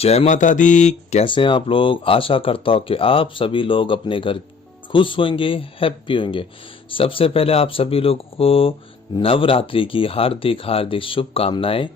जय माता दी। कैसे हैं आप लोग? आशा करता हूँ कि आप सभी लोग अपने घर खुश होंगे, हैप्पी होंगे। सबसे पहले आप सभी लोगों को नवरात्रि की हार्दिक हार्दिक शुभकामनाएं।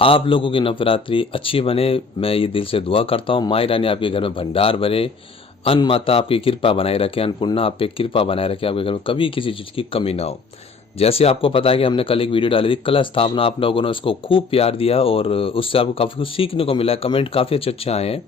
आप लोगों की नवरात्रि अच्छी बने, मैं ये दिल से दुआ करता हूँ। माई रानी आपके घर में भंडार भरे, अन्न माता आपकी कृपा बनाए रखे, अन्नपूर्णा आप पे कृपा बनाए रखे, आपके घर में कभी किसी चीज़ की कमी ना हो। जैसे आपको पता है कि हमने कल एक वीडियो डाली थी कलश स्थापना, आप लोगों ने उसको खूब प्यार दिया और उससे आपको काफ़ी कुछ सीखने को मिला। कमेंट काफ़ी अच्छे अच्छे आए हैं।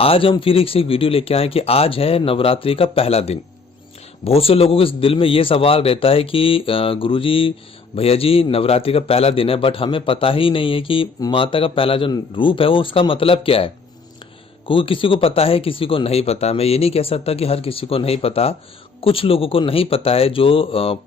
आज हम फिर एक वीडियो लेके आए कि आज है नवरात्रि का पहला दिन। बहुत से लोगों के दिल में ये सवाल रहता है कि गुरुजी, भैया जी, नवरात्रि का पहला दिन है बट हमें पता ही नहीं है कि माता का पहला जो रूप है वो उसका मतलब क्या है। क्योंकि किसी को पता है, किसी को नहीं पता। मैं ये नहीं कह सकता कि हर किसी को नहीं पता, कुछ लोगों को नहीं पता है जो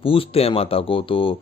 पूजते हैं माता को। तो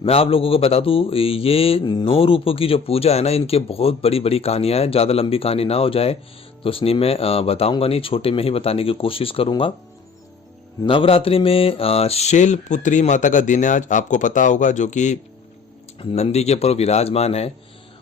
मैं आप लोगों को बता दूं, ये 9 रूपों की जो पूजा है ना, इनके बहुत बड़ी बड़ी कहानियां हैं। ज़्यादा लंबी कहानी ना हो जाए तो इसलिए मैं बताऊंगा नहीं, छोटे में ही बताने की कोशिश करूंगा। नवरात्रि में शैलपुत्री माता का दिन है आज, आपको पता होगा, जो कि नंदी के ऊपर विराजमान है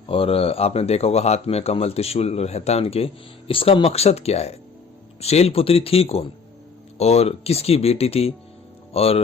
और आपने देखा होगा हाथ में कमल त्रिशूल रहता है उनके। इसका मकसद क्या है? शैलपुत्री थी कौन और किसकी बेटी थी और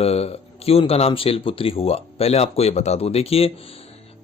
क्यों उनका नाम शैलपुत्री हुआ, पहले आपको ये बता दूं। देखिए,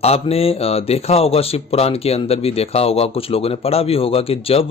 आपने देखा होगा, शिव पुराण के अंदर भी देखा होगा, कुछ लोगों ने पढ़ा भी होगा कि जब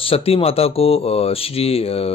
सती माता को श्री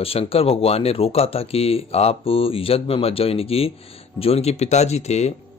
शंकर भगवान ने रोका था कि आप यज्ञ में मत जाओ, यानी कि जो उनके पिताजी थे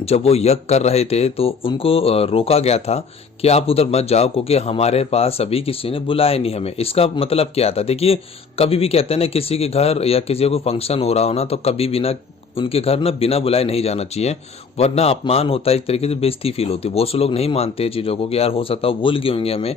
जब वो यज्ञ कर रहे थे तो उनको रोका गया था कि आप उधर मत जाओ क्योंकि हमारे पास अभी किसी ने बुलाया नहीं हमें। इसका मतलब क्या था? देखिए, कभी भी कहते हैं ना, किसी के घर या किसी को फंक्शन हो रहा हो ना, तो कभी भी ना उनके घर ना बिना बुलाए नहीं जाना चाहिए, वरना अपमान होता है, एक तरीके से बेइज्जती फील होती है। बहुत से लोग नहीं मानते चीज़ों को कि यार हो सकता है भूल गए होंगे हमें।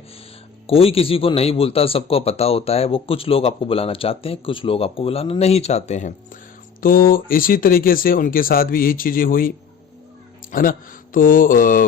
कोई किसी को नहीं बोलता, सबको पता होता है। वो कुछ लोग आपको बुलाना चाहते हैं, कुछ लोग आपको बुलाना नहीं चाहते हैं। तो इसी तरीके से उनके साथ भी यही चीज़ें हुई, है ना। तो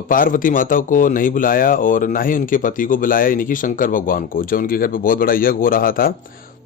पार्वती माता को नहीं बुलाया और ना ही उनके पति को बुलाया, यानी कि शंकर भगवान को। जब उनके घर पे बहुत बड़ा यज्ञ हो रहा था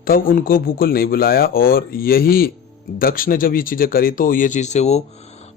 तब उनको बिल्कुल नहीं बुलाया। और यही दक्ष ने जब ये चीज़ें करी तो ये चीज़ से वो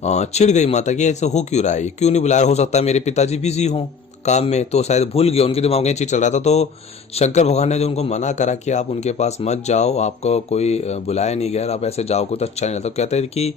चिढ़ गई माता कि ऐसे हो क्यों रहा है, क्यों नहीं बुलाया। हो सकता है मेरे पिताजी बिजी हों काम में, तो शायद भूल गए, उनके दिमाग में ये चीज़ चल रहा था। तो शंकर भगवान ने जो उनको मना करा कि आप उनके पास मत जाओ, आपको कोई बुलाया नहीं गया, आप ऐसे जाओगे तो अच्छा नहीं लगता। कहते हैं कि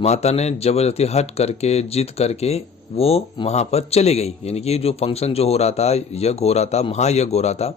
माता ने जबरदस्ती हट करके, जिद करके वो वहाँ पर चले गई, यानी कि जो फंक्शन जो हो रहा था, यज्ञ हो रहा था, महायज्ञ हो रहा था,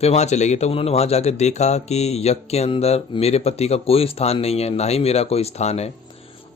फिर वहाँ चले गई। तब उन्होंने वहाँ जाके देखा कि यज्ञ के अंदर मेरे पति का कोई स्थान नहीं है, ना ही मेरा कोई स्थान है,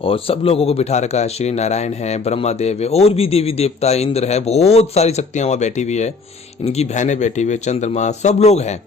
और सब लोगों को बिठा रखा है। श्री नारायण है, ब्रह्मा देव है, और भी देवी देवता, इंद्र है, बहुत सारी शक्तियाँ वहाँ बैठी हुई है, इनकी बहनें बैठी हुई है, चंद्रमा, सब लोग हैं,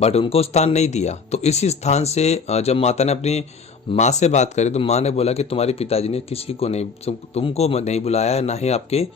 बट उनको स्थान नहीं दिया। तो इसी स्थान से जब माता ने अपनी माँ से बात करी तो माँ ने बोला कि तुम्हारे पिताजी ने किसी को नहीं, तुमको नहीं बुलाया है, ना ही आपके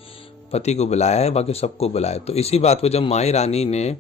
पति को बुलाया है, बाकी सबको बुलाया। तो इसी बात पर जब माई रानी ने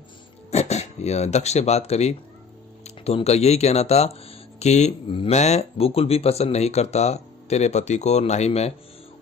दक्ष से बात करी तो उनका यही कहना था कि मैं बिल्कुल भी पसंद नहीं करता तेरे पति को, और ना ही मैं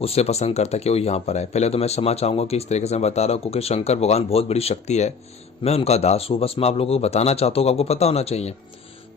उससे पसंद करता कि वो यहाँ पर आए। पहले तो मैं क्षमा चाहूँगा कि इस तरीके से मैं बता रहा हूँ क्योंकि शंकर भगवान बहुत बड़ी शक्ति है, मैं उनका दास हूँ, बस मैं आप लोगों को बताना चाहता हूँ, आपको पता होना चाहिए।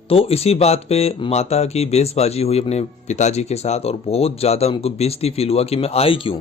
तो इसी बात पे माता की बेसबाजी हुई अपने पिताजी के साथ और बहुत ज़्यादा उनको बेइज्जती फील हुआ कि मैं आई क्यों।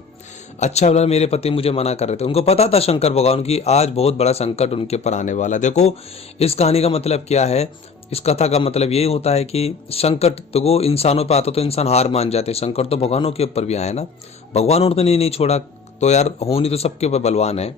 अच्छा वाला मेरे पति मुझे मना कर रहे थे, उनको पता था शंकर भगवान की आज बहुत बड़ा संकट उनके ऊपर आने वाला। देखो, इस कहानी का मतलब क्या है, इस कथा का मतलब यही होता है कि संकट तो इंसानों पर आता तो इंसान हार मान जाते, संकट तो भगवानों के ऊपर भी आया ना, भगवानों ने तो नहीं छोड़ा। तो यार होनी तो सबके ऊपर बलवान है,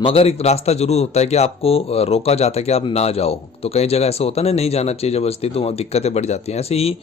मगर एक रास्ता जरूर होता है कि आपको रोका जाता है कि आप ना जाओ। तो कई जगह ऐसा होता है ना, नहीं जाना चाहिए जबरदस्ती, तो वहाँ दिक्कतें बढ़ जाती हैं। ऐसे ही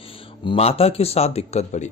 माता के साथ दिक्कत बढ़ी।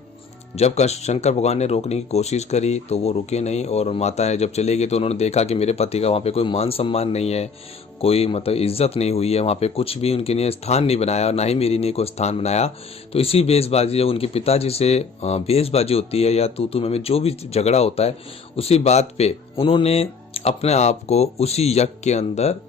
जब शंकर भगवान ने रोकने की कोशिश करी तो वो रुके नहीं, और माता जब चले गई तो उन्होंने देखा कि मेरे पति का वहाँ पे कोई मान सम्मान नहीं है, कोई मतलब इज्जत नहीं हुई है, वहाँ पे कुछ भी उनके लिए स्थान नहीं बनाया, ना ही मेरी लिए कोई स्थान बनाया। तो इसी बेसबाजी, जब उनके पिताजी से बेसबाजी होती है या तू में जो भी झगड़ा होता है, उसी बात पे उन्होंने अपने आप को उसी यज्ञ के अंदर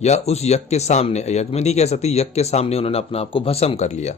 या उस यज्ञ के सामने, यज्ञ में नहीं कह सकती, यज्ञ के सामने उन्होंने अपने आप को भस्म कर लिया।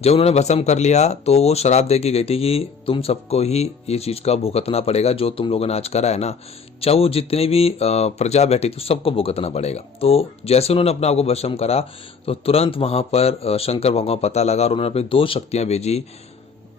जब उन्होंने भस्म कर लिया तो वो शराब दे के गई थी कि तुम सबको ही ये चीज़ का भुगतना पड़ेगा, जो तुम लोगों ने आज करा है ना, चाहे वो जितने भी प्रजा बैठी थी सबको भुगतना पड़ेगा। तो जैसे उन्होंने अपने आप को भस्म करा तो तुरंत वहाँ पर शंकर भगवान को पता लगा और उन्होंने अपनी 2 शक्तियाँ भेजी।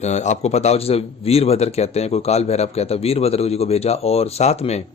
आपको पता हो जैसे वीरभद्र कहते हैं, कोई काल भैरव कहता है, वीरभद्र जी को भेजा और साथ में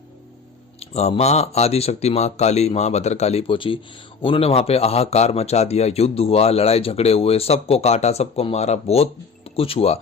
माँ आदि शक्ति, माँ काली, माँ भद्रकाली पहुंची। उन्होंने वहां पे हाहाकार मचा दिया, युद्ध हुआ, लड़ाई झगड़े हुए, सबको काटा, सबको मारा, बहुत कुछ हुआ।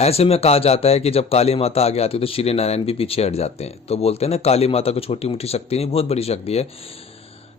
ऐसे में कहा जाता है कि जब काली माता आगे आती है तो श्री नारायण भी पीछे हट जाते हैं। तो बोलते हैं ना, काली माता को छोटी मोटी शक्ति नहीं, बहुत बड़ी शक्ति है।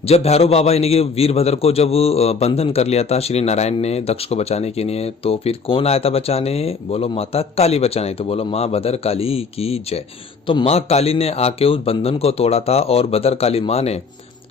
जब भैरव बाबा यानी कि वीरभद्र को जब बंधन कर लिया था श्री नारायण ने दक्ष को बचाने के लिए, तो फिर कौन आया था बचाने? बोलो माता काली बचाने। तो बोलो माँ भद्र काली की जय। तो माँ काली ने आके उस बंधन को तोड़ा था और भद्र काली माँ ने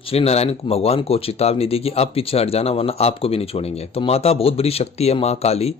श्री नारायण भगवान को चेतावनी दी कि अब पीछे हट जाना वरना आपको भी नहीं छोड़ेंगे। तो माता बहुत बड़ी शक्ति है माँ काली।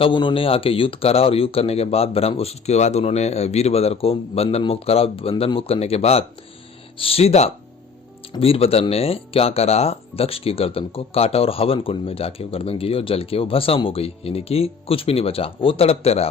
तब उन्होंने आके युद्ध करा और युद्ध करने के बाद उसके बाद उन्होंने वीरभद्र को बंधन मुक्त करा। बंधन मुक्त करने के बाद सीधा वीरभद्र ने क्या करा? दक्ष की गर्दन को काटा और हवन कुंड में जाके वो गर्दन गिरी और जल के वो भस्म हो गई, यानी कि कुछ भी नहीं बचा, वो तड़पते रहा।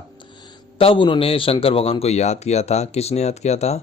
तब उन्होंने शंकर भगवान को याद किया था। किसने याद किया था?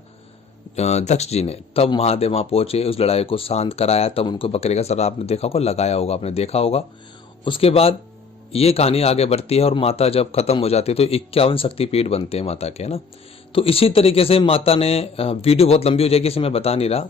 दक्ष जी ने। तब महादेव वहां पहुंचे, उस लड़ाई को शांत कराया। तब उनको बकरे का सर आपने देखा होगा, लगाया होगा, आपने देखा होगा। उसके बाद ये कहानी आगे बढ़ती है और माता जब खत्म हो जाती है तो 51 शक्तिपीठ बनते हैं माता के, है ना। तो इसी तरीके से माता ने, वीडियो बहुत लंबी हो जाएगी इसे मैं बता नहीं रहा,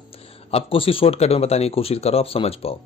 आपको उसी शॉर्टकट में बताने की कोशिश करो, आप समझ पाओ।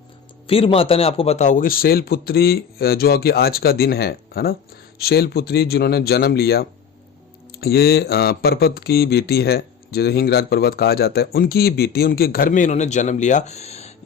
फिर माता ने आपको बताया होगा कि शैलपुत्री जो कि आज का दिन है ना, शैलपुत्री जिन्होंने जन्म लिया, ये पर्वत की बेटी है, जो हिंगराज पर्वत कहा जाता है, उनकी ये बेटी, उनके घर में इन्होंने जन्म लिया।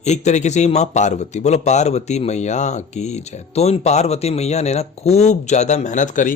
एक तरीके से माँ पार्वती, बोलो पार्वती मैया की जय। तो इन पार्वती मैया ने ना खूब ज्यादा मेहनत करी,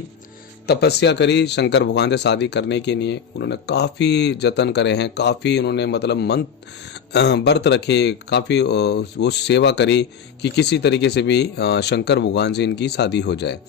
तपस्या करी शंकर भगवान से शादी करने के लिए। उन्होंने काफ़ी जतन करे हैं, काफ़ी उन्होंने मतलब व्रत रखे, काफ़ी वो सेवा करी कि किसी तरीके से भी शंकर भगवान से इनकी शादी हो जाए।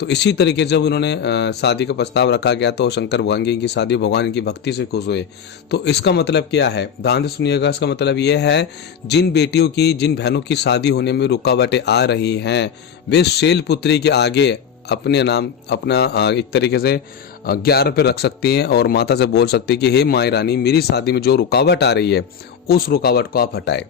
तो इसी तरीके से जब उन्होंने शादी का प्रस्ताव रखा गया तो शंकर भगवान की इनकी शादी भगवान इनकी भक्ति से खुश हुए। तो इसका मतलब क्या है? ध्यान से सुनिएगा। इसका मतलब ये है, जिन बेटियों की, जिन बहनों की शादी होने में रुकावटें आ रही हैं, वे शैलपुत्री के आगे अपने नाम, अपना एक तरीके से 11 पे रख सकती हैं और माता से बोल सकती है कि हे माई रानी, मेरी शादी में जो रुकावट आ रही है उस रुकावट को आप हटाए,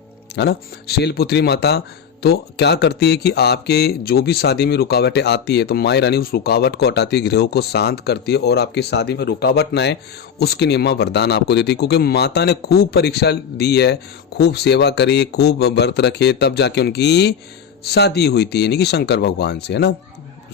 है ना। शैलपुत्री माता तो क्या करती है कि आपके जो भी शादी में रुकावटें आती है तो माई रानी उस रुकावट को हटाती है, ग्रहों को शांत करती है और आपकी शादी में रुकावट ना आए उसके लिए माँ वरदान आपको देती है। क्योंकि माता ने खूब परीक्षा दी है, खूब सेवा करी, खूब व्रत रखे, तब जाके उनकी शादी हुई थी, यानी कि शंकर भगवान से, है ना,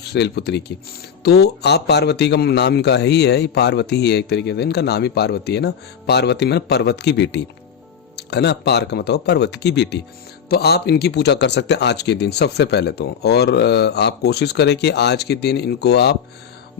शैलपुत्री की। तो आप पार्वती का नाम इनका ही है, पार्वती ही है, एक तरीके से इनका नाम ही पार्वती है ना। पार्वती मतलब पर्वत की बेटी, है ना। पार का मतलब पर्वत की बेटी। तो आप इनकी पूजा कर सकते हैं आज के दिन सबसे पहले तो। और आप कोशिश करें कि आज के दिन इनको आप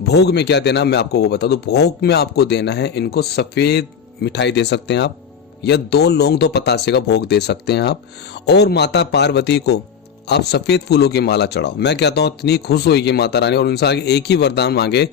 भोग में क्या देना, मैं आपको वो बता दूं। भोग में आपको देना है इनको सफेद मिठाई दे सकते हैं आप, या 2 लौंग 2 पतासे का भोग दे सकते हैं आप। और माता पार्वती को आप सफेद फूलों की माला चढ़ाओ। मैं कहता हूँ इतनी खुश होगी माता रानी, और उनसे आगे एक ही वरदान मांगे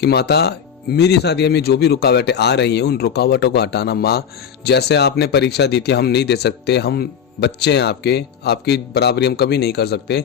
कि माता मेरी शादी में जो भी रुकावटें आ रही हैं उन रुकावटों को हटाना। माँ, जैसे आपने परीक्षा दी थी, हम नहीं दे सकते, हम बच्चे हैं आपकी बराबरी हम कभी नहीं कर सकते।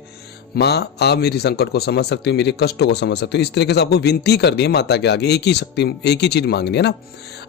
माँ, आप मेरी संकट को समझ सकती हो, मेरे कष्टों को समझ सकती हो। इस तरीके से आपको विनती करनी है माता के आगे, एक ही चीज मांगनी है ना।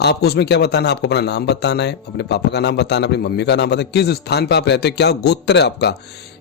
आपको उसमें क्या बताना है? आपको अपना नाम बताना है, अपने पापा का नाम बताना, अपनी मम्मी का नाम बताना, किस स्थान पे आप रहते हो, क्या गोत्र है आपका,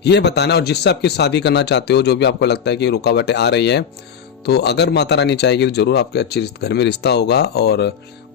ये बताना। और जिससे आपकी शादी करना चाहते हो, जो भी आपको लगता है कि रुकावटें आ रही है, तो अगर माता रानी चाहेगी तो जरूर आपके अच्छे घर में रिश्ता होगा और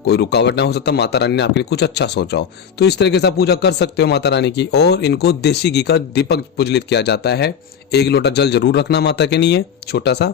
कोई रुकावट ना हो सकता। माता रानी ने आपके लिए कुछ अच्छा सोचा हो। तो इस तरीके से आप पूजा कर सकते हो माता रानी की। और इनको देसी घी का दीपक प्रज्वलित किया जाता है। 1 लोटा जल जरूर रखना माता के लिए, छोटा सा,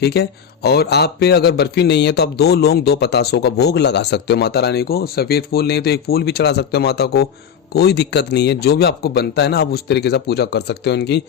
ठीक है। और आप पे अगर बर्फी नहीं है तो आप 2 लौंग 2 पतासों का भोग लगा सकते हो माता रानी को। सफेद फूल नहीं तो 1 फूल भी चढ़ा सकते हो माता को, कोई दिक्कत नहीं है। जो भी आपको बनता है ना, आप उस तरीके से पूजा कर सकते हो इनकी।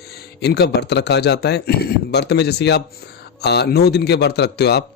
इनका व्रत रखा जाता है। व्रत में जैसे आप 9 दिन के व्रत रखते हो आप,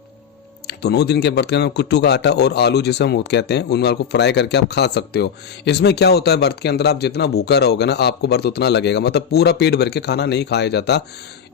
तो 9 दिन के व्रत के अंदर कुट्टू का आटा और आलू जिसे हम कहते हैं, उन को फ्राई करके आप खा सकते हो। इसमें क्या होता है, व्रत के अंदर आप जितना भूखा रहोगे ना, आपको व्रत उतना लगेगा। मतलब पूरा पेट भर के खाना नहीं खाया जाता।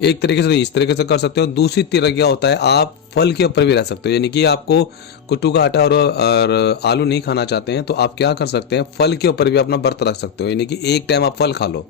एक तरीके से इस तरीके से कर सकते हो। दूसरी तरीका होता है, आप फल के ऊपर भी रह सकते हो। यानी कि आपको कुट्टू का आटा और आलू नहीं खाना चाहते हैं तो आप क्या कर सकते हैं, फल के ऊपर भी अपना व्रत रख सकते हो। यानी कि एक टाइम आप फल खा लो,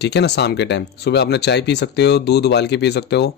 ठीक है ना। शाम के टाइम, सुबह आपने चाय पी सकते हो, दूध उबाल के पी सकते हो,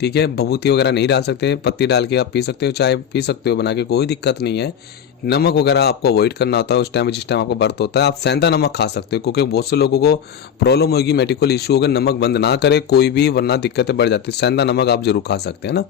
ठीक है। भभूति वगैरह नहीं डाल सकते, पत्ती डाल के आप पी सकते हो, चाय पी सकते हो बना के, कोई दिक्कत नहीं है। नमक वगैरह आपको अवॉइड करना होता है उस टाइम, जिस टाइम आपको व्रत होता है। आप सेंधा नमक खा सकते हो, क्योंकि बहुत से लोगों को प्रॉब्लम होगी, मेडिकल इशू होगा। नमक बंद ना करे कोई भी, वरना दिक्कतें बढ़ जाती है। सेंधा नमक आप जरूर खा सकते हैं ना।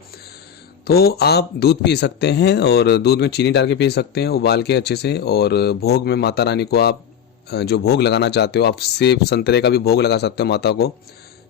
तो आप दूध पी सकते हैं और दूध में चीनी डाल के पी सकते हैं उबाल के अच्छे से। और भोग में माता रानी को आप जो भोग लगाना चाहते हो, आप सेब संतरे का भी भोग लगा सकते हो माता को,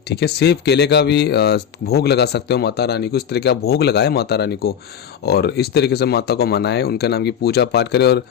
ठीक है। सेब केले का भी भोग लगा सकते हो माता रानी को। इस तरह का भोग लगाए माता रानी को और इस तरीके से माता को मनाए, उनके नाम की पूजा पाठ करें और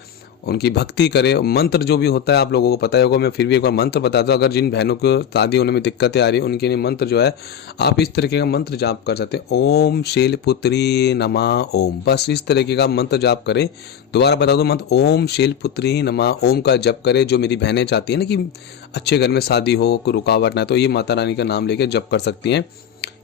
उनकी भक्ति करें। मंत्र जो भी होता है आप लोगों को पता ही होगा, मैं फिर भी एक बार मंत्र बताता हूँ। अगर जिन बहनों को शादी होने में दिक्कतें आ रही है उनके लिए मंत्र जो है आप इस तरीके का मंत्र जाप कर सकते हैं। ओम शैलपुत्री नमः ओम, बस इस तरीके का मंत्र जाप करें। दोबारा बता दो मंत्र, ओम शैलपुत्री नमः ओम का जप करें। जो मेरी बहनें चाहती है ना कि अच्छे घर में शादी हो, कोई रुकावट ना, तो ये माता रानी का नाम लेके जप कर सकती हैं।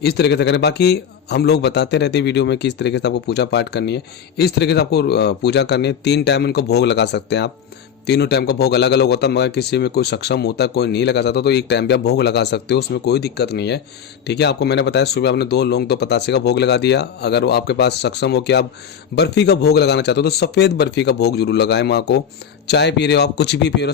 इस तरीके से करें। बाकी हम लोग बताते रहते हैं वीडियो में कि इस तरीके से आपको पूजा पाठ करनी है, इस तरीके से आपको पूजा करनी है। 3 टाइम इनको भोग लगा सकते हैं आप। तीनों टाइम का भोग अलग अलग होता है, मगर किसी में कोई सक्षम होता है, कोई नहीं लगा सकता, तो एक टाइम पे आप भोग लगा सकते हो, उसमें कोई दिक्कत नहीं है, ठीक है। आपको मैंने बताया सुबह आपने 2 लौंग 2 पतासे का भोग लगा दिया। अगर आपके पास सक्षम हो कि आप बर्फी का भोग लगाना चाहते हो तो सफ़ेद बर्फी का भोग जरूर लगाएं माँ को। चाय पी रहे हो आप, कुछ भी पी रहे हो,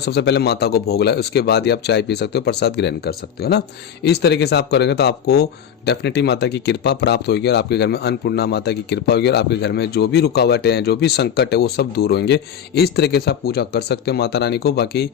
सबसे पहले माता को भोग लगाए, उसके बाद ही आप चाय पी सकते हो, प्रसाद ग्रहण कर सकते हो ना। इस तरीके से आप करेंगे तो आपको डेफिनेटली माता की कृपा प्राप्त होगी और आपके घर में अन्नपूर्णा माता की कृपा होगी और आपके घर में जो भी रुकावटें हैं, जो भी संकट है, वो सब दूर होंगे। इस तरीके से आप पूजा कर सकते हो माता रानी को। बाकी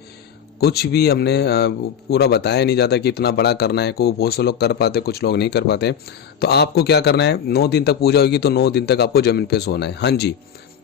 कुछ भी हमने पूरा बताया नहीं जाता कि इतना बड़ा करना है, को बहुत से लोग कर पाते, कुछ लोग नहीं कर पाते। तो आपको क्या करना है, 9 दिन तक पूजा होगी तो 9 दिन तक आपको जमीन पे सोना है। हाँ जी,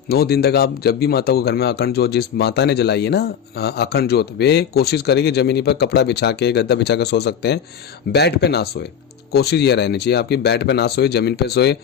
9 दिन तक आप जब भी माता को घर में अखंड जोत जिस माता ने जलाई है ना अखंड जोत, वे कोशिश करेगी जमीनी पर कपड़ा बिछा के, गद्दा बिछा के सो सकते हैं, बेड पे ना सोए। कोशिश ये रहनी चाहिए आपकी, बेड पे ना सोए, जमीन पे सोए।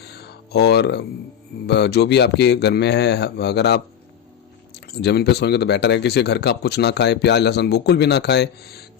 और जो भी आपके घर में है, अगर आप जमीन पे सोएंगे तो बेटर है। किसी घर का आप कुछ ना खाए, प्याज लहसुन बिल्कुल भी ना खाए,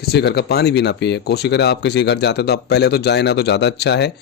किसी घर का पानी भी ना पिए। कोशिश करें आप किसी घर जाते तो आप पहले तो जाए ना, तो ज़्यादा अच्छा है।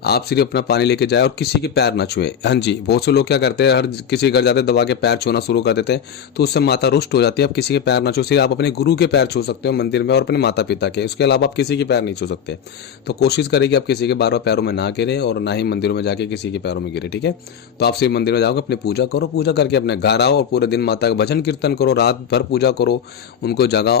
आप सिर्फ अपना पानी लेके जाए और किसी के पैर ना छुए। हाँ जी, बहुत से लोग क्या करते हैं, हर किसी घर जाते दबा के पैर छूना शुरू कर देते हैं, तो उससे माता रुष्ट हो जाती है। आप किसी के पैर ना छू, सिर्फ आप अपने गुरु के पैर छू सकते हो मंदिर में और अपने माता पिता के, उसके अलावा आप किसी के पैर नहीं छू सकते। तो कोशिश करें कि आप किसी के बार पैरों में ना गिरे और ना ही मंदिरों में जाके किसी के पैरों में गिरे, ठीक है। तो आप सिर्फ मंदिर में जाओगे, अपनी पूजा करो, पूजा करके अपने घर आओ और पूरे दिन माता का भजन कीर्तन करो, रात भर पूजा करो, उनको जगाओ,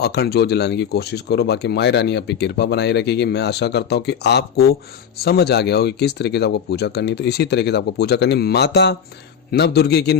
अखंड जोत जलाने की कोशिश करो। बाकी माँ रानी आपकी कृपा बनाई रखेगी। मैं आशा करता हूँ कि आपको समझ आ गया हो कि किस तरीके से आपको पूजा करनी। तो इसी तरीके से आपको पूजा करनी। माता नव दुर्गे की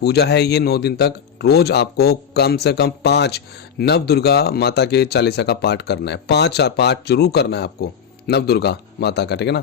पूजा है ये 9 दिन तक। रोज आपको कम से कम 5 नव दुर्गा माता के चालीसा का पाठ करना है। 5 पाठ जरूर करना है आपको नव दुर्गा माता का, ठीक है ना।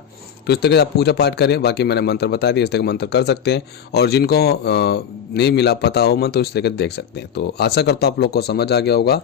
तो इस तरह से आप पूजा पाठ करें। बाकी मैंने मंत्र बता दिया, इस तरह के मंत्र कर सकते हैं। और जिनको नहीं मिला पता हो मंत्र, तो इस तरीके से देख सकते हैं। तो आशा करता हूँ आप लोग को समझ आ गया होगा।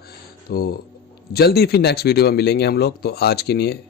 तो जल्दी फिर नेक्स्ट वीडियो में मिलेंगे हम लोग। तो आज के लिए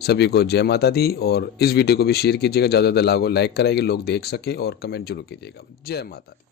सभी को जय माता दी। और इस वीडियो को भी शेयर कीजिएगा, ज़्यादा से ज़्यादा लाइक कराइए, लोग देख सके, और कमेंट जरूर कीजिएगा। जय माता दी।